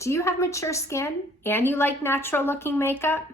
Do you have mature skin and you like natural looking makeup?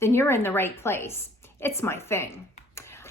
Then you're in the right place. It's my thing.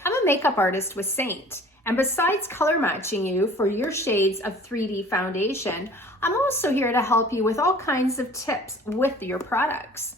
I'm a makeup artist with Saint, and besides color matching you for your shades of 3D foundation, I'm also here to help you with all kinds of tips with your products.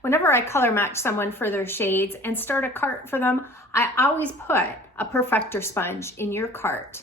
Whenever I color match someone for their shades and start a cart for them, I always put a Perfector Sponge in your cart.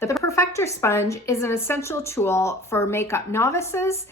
The Perfector Sponge is an essential tool for makeup novices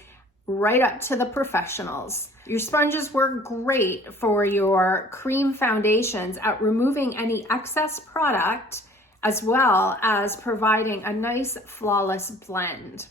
right up to the professionals. Your sponges work great for your cream foundations at removing any excess product, as well as providing a nice flawless blend.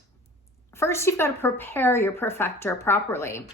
First, you've got to prepare your Perfector properly.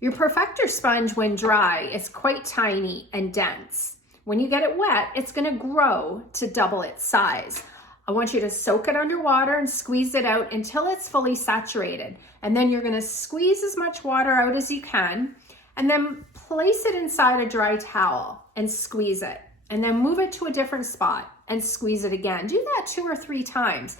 Your Perfector sponge, when dry, is quite tiny and dense. When you get it wet, it's going to grow to double its size. I want you to soak it under water and squeeze it out until it's fully saturated. And then you're going to squeeze as much water out as you can, and then place it inside a dry towel and squeeze it. And then move it to a different spot and squeeze it again. Do that 2 or 3 times.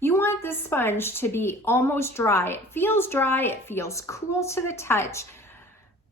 You want this sponge to be almost dry. It feels cool to the touch.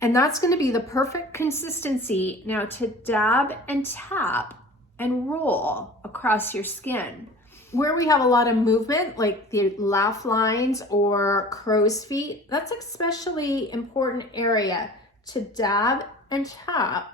And that's going to be the perfect consistency now to dab and tap and roll across your skin. Where we have a lot of movement, like the laugh lines or crow's feet, that's especially important area to dab and tap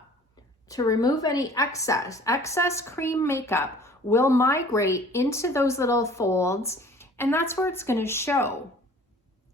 to remove any excess. Excess cream makeup will migrate into those little folds, and that's where it's going to show.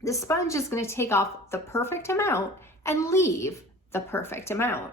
The sponge is going to take off the perfect amount and leave the perfect amount.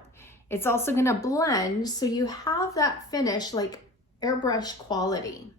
It's also going to blend so you have that finish like airbrush quality.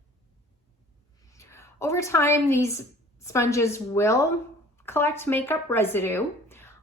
Over time, these sponges will collect makeup residue.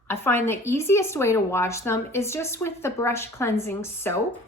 I find the easiest way to wash them is just with the brush cleansing soap.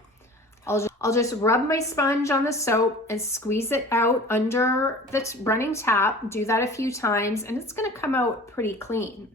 I'll just rub my sponge on the soap and squeeze it out under the running tap. Do that a few times and it's going to come out pretty clean.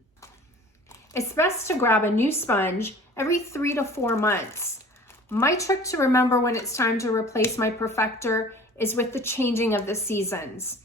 It's best to grab a new sponge every 3 to 4 months. My trick to remember when it's time to replace my Perfector is with the changing of the seasons.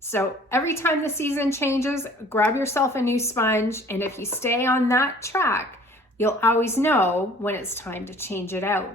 So every time the season changes, grab yourself a new sponge, and if you stay on that track, you'll always know when it's time to change it out.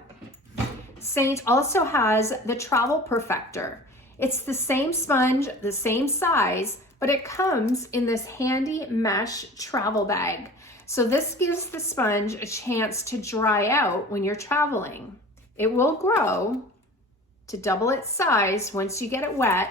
Saint also has the Travel Perfector. It's the same sponge, the same size, but it comes in this handy mesh travel bag. So this gives the sponge a chance to dry out when you're traveling. It will grow to double its size once you get it wet.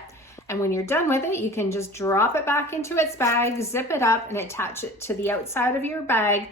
And when you're done with it, you can just drop it back into its bag, zip it up, and attach it to the outside of your bag,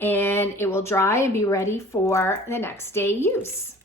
and it will dry and be ready for the next day use.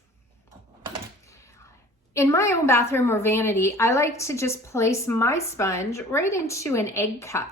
In my own bathroom or vanity, I like to just place my sponge right into an egg cup.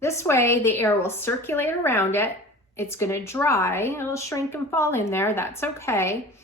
This way, the air will circulate around it. It's going to dry. It'll shrink and fall in there. That's okay.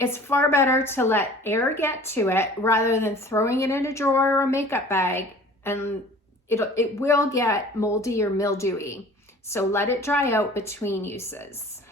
It's far better to let air get to it rather than throwing it in a drawer or a makeup bag, and it will get moldy or mildewy. So let it dry out between uses.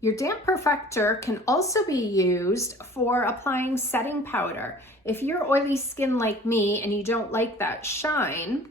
Your damp perfector can also be used for applying setting powder. If you're oily skin like me and you don't like that shine,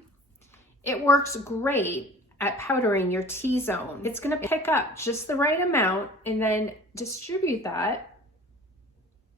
it works great at powdering your T-zone. It's going to pick up just the right amount and then distribute that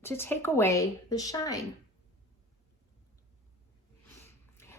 to take away the shine.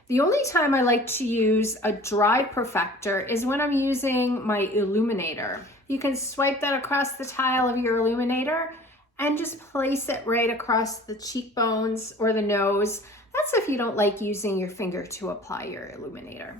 The only time I like to use a dry perfector is when I'm using my Illuminator. You can swipe that across the tile of your Illuminator and just place it right across the cheekbones or the nose. That's if you don't like using your finger to apply your Illuminator.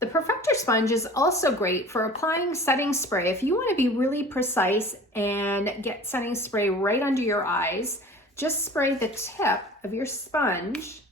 The Perfector sponge is also great for applying setting spray. If you want to be really precise and get setting spray right under your eyes, just spray the tip of your sponge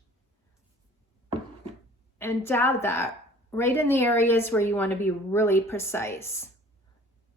and dab that right in the areas where you want to be really precise.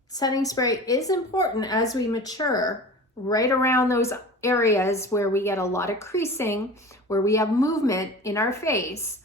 Setting spray is important as we mature, right around those areas where we get a lot of creasing, where we have movement in our face.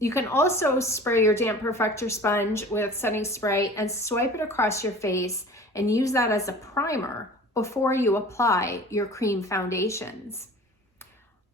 You can also spray your damp perfector sponge with setting spray and swipe it across your face and use that as a primer before you apply your cream foundations.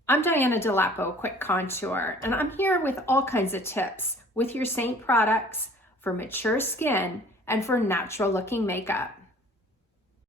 I'm Diana Delapo, Quick Contour, and I'm here with all kinds of tips with your Saint products for mature skin and for natural looking makeup.